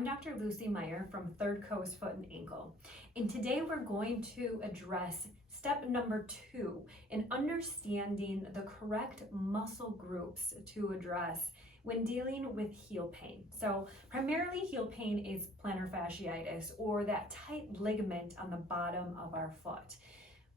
I'm Dr. Meier from Third Coast Foot and Ankle, and today we're going to address step number 2 in understanding the correct muscle groups to address when dealing with heel pain. So primarily heel pain is plantar fasciitis, or that tight ligament on the bottom of our foot.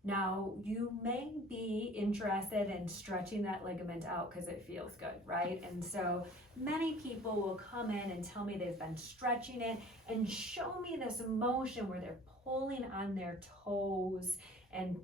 Now, you may be interested in stretching that ligament out because it feels good, right? And so many people will come in and tell me they've been stretching it and show me this motion where they're pulling on their toes and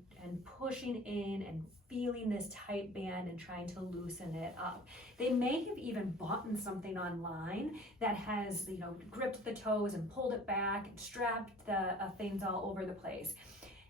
pushing in and feeling this tight band and trying to loosen it up. They may have even bought something online that has, gripped the toes and pulled it back and strapped the things all over the place.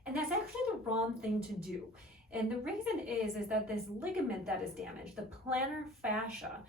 And that's actually the wrong thing to do. And the reason is that this ligament that is damaged, the plantar fascia,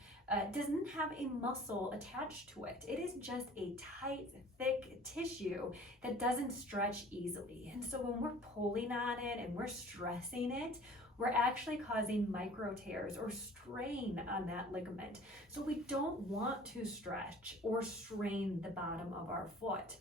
doesn't have a muscle attached to it. It is just a tight, thick tissue that doesn't stretch easily. And so when we're pulling on it and we're stressing it, we're actually causing micro tears or strain on that ligament. So we don't want to stretch or strain the bottom of our foot.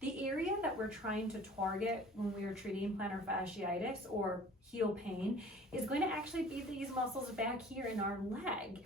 The area that we're trying to target when we are treating plantar fasciitis or heel pain is going to actually be these muscles back here in our leg.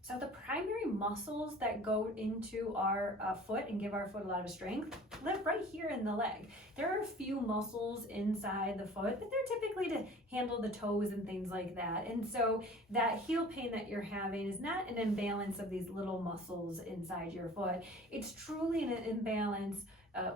So the primary muscles that go into our foot and give our foot a lot of strength live right here in the leg. There are a few muscles inside the foot, but they're typically to handle the toes and things like that. And so that heel pain that you're having is not an imbalance of these little muscles inside your foot. It's truly an imbalance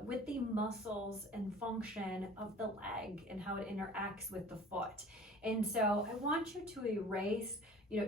with the muscles and function of the leg and how it interacts with the foot. And so I want you to erase,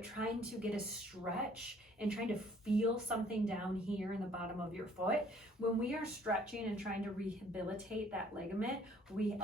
trying to get a stretch and trying to feel something down here in the bottom of your foot. When we are stretching and trying to rehabilitate that ligament, we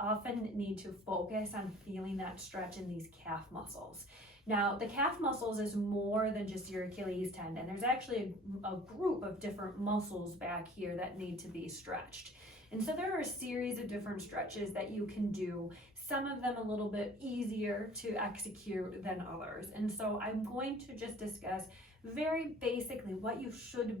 often need to focus on feeling that stretch in these calf muscles. Now, the calf muscles is more than just your Achilles tendon. There's actually a group of different muscles back here that need to be stretched. And so there are a series of different stretches that you can do, some of them a little bit easier to execute than others. And so I'm going to just discuss very basically what you should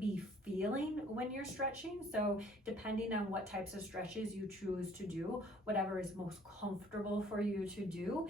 be feeling when you're stretching. So depending on what types of stretches you choose to do, whatever is most comfortable for you to do,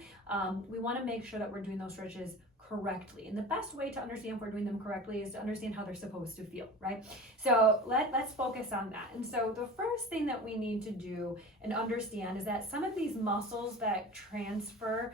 we want to make sure that we're doing those stretches correctly. And the best way to understand if we're doing them correctly is to understand how they're supposed to feel, right? So let's focus on that. And so the first thing that we need to do and understand is that some of these muscles that transfer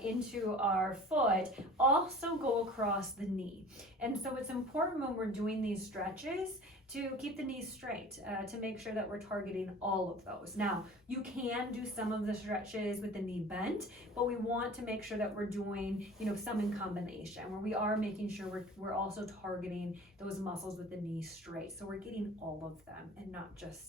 into our foot also go across the knee. And so it's important when we're doing these stretches to keep the knees straight, to make sure that we're targeting all of those. Now, you can do some of the stretches with the knee bent, but we want to make sure that we're doing, some in combination, where we are making sure we're also targeting those muscles with the knee straight. So we're getting all of them and not just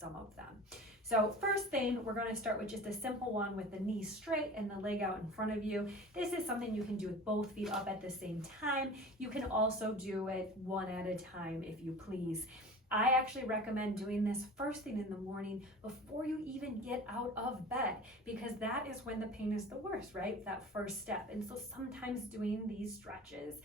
some of them. So first thing, we're going to start with just a simple one with the knee straight and the leg out in front of you. This is something you can do with both feet up at the same time. You can also do it one at a time if you please. I actually recommend doing this first thing in the morning before you even get out of bed, because that is when the pain is the worst, right? That first step. And so sometimes doing these stretches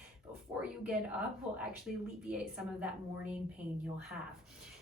before you get up will actually alleviate some of that morning pain you'll have.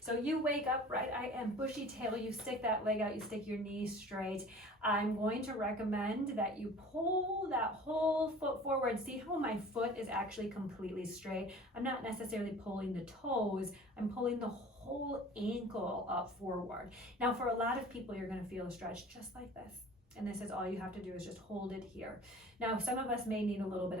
So you wake up, right? I am bushy tail. You stick that leg out, you stick your knees straight. I'm going to recommend that you pull that whole foot forward. See how my foot is actually completely straight? I'm not necessarily pulling the toes. I'm pulling the whole ankle up forward. Now, for a lot of people, you're going to feel a stretch just like this. And this is all you have to do is just hold it here. Now, some of us may need a little bit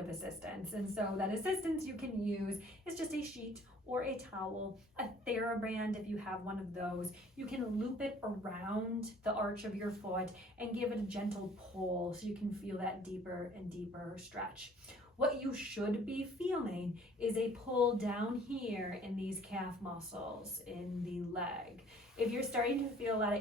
of assistance. And so that assistance you can use is just a sheet or a towel, a TheraBand if you have one of those. You can loop it around the arch of your foot and give it a gentle pull so you can feel that deeper and deeper stretch. What you should be feeling is a pull down here in these calf muscles in the leg. If you're starting to feel a lot of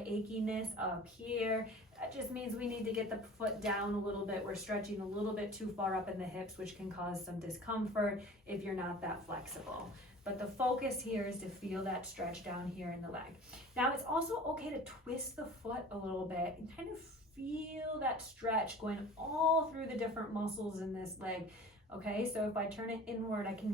achiness up here, that just means we need to get the foot down a little bit. We're stretching a little bit too far up in the hips, which can cause some discomfort if you're not that flexible. But the focus here is to feel that stretch down here in the leg. Now, it's also okay to twist the foot a little bit and kind of feel that stretch going all through the different muscles in this leg. Okay, so if I turn it inward, I can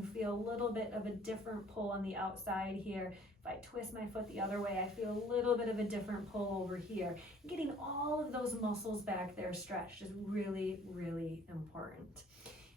feel a little bit of a different pull on the outside here. If I twist my foot the other way, I feel a little bit of a different pull over here. Getting all of those muscles back there stretched is really, really important.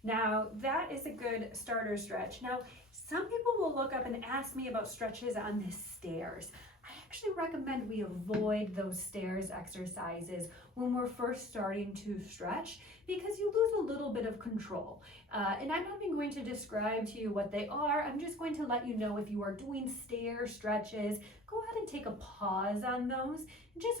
Now, that is a good starter stretch. Now, some people will look up and ask me about stretches on the stairs. I actually recommend we avoid those stairs exercises when we're first starting to stretch because you lose a little bit of control. And I'm not even going to describe to you what they are. I'm just going to let you know if you are doing stair stretches, go ahead and take a pause on those and just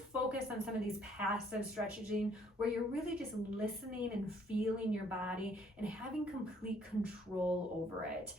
focus on some of these passive stretching where you're really just listening and feeling your body and having complete control over it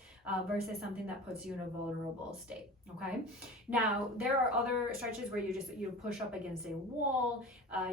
versus something that puts you in a vulnerable state. Okay. Now there are other stretches where you push up against a wall.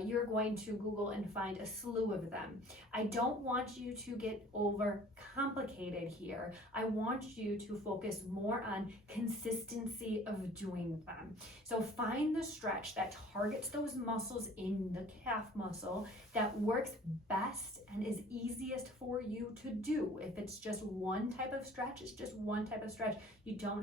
You're going to Google and find a slew of them. I don't want you to get over complicated here. I want you to focus more on consistency of doing them. So find the stretch that targets those muscles in the calf muscle that works best and is easiest for you to do. If it's just one type of stretch, it's just one type of stretch. You don't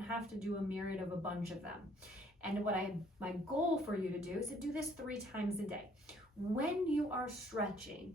have to do a myriad of a bunch of them. And my goal for you to do is to do this 3 times a day. When you are stretching,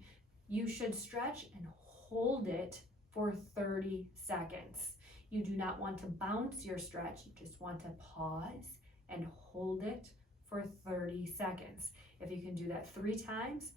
you should stretch and hold it for 30 seconds. You do not want to bounce your stretch. You just want to pause and hold it for 30 seconds. If you can do that 3 times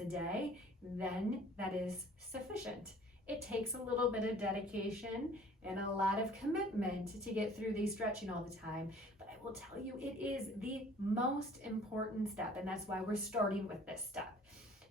a day, then that is sufficient. It takes a little bit of dedication and a lot of commitment to get through these stretching all the time. But I will tell you, it is the most important step, and that's why we're starting with this step.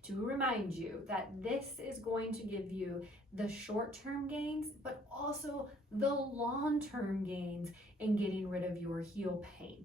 To remind you that this is going to give you the short-term gains, but also the long-term gains in getting rid of your heel pain.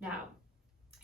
Now,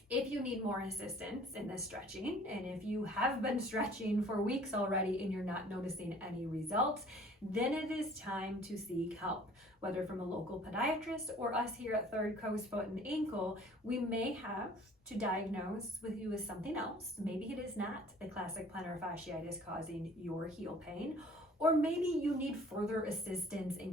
if you need more assistance in this stretching, and if you have been stretching for weeks already and you're not noticing any results, then it is time to seek help. Whether from a local podiatrist or us here at Third Coast Foot and Ankle, we may have to diagnose with you with something else. Maybe it is not the classic plantar fasciitis causing your heel pain, or maybe you need further assistance in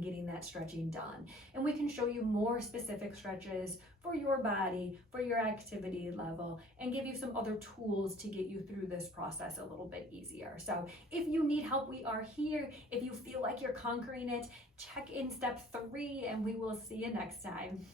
getting that stretching done. And we can show you more specific stretches for your body, for your activity level, and give you some other tools to get you through this process a little bit easier. So if you need help, we are here. If you feel like you're conquering it, check in step 3 and we will see you next time.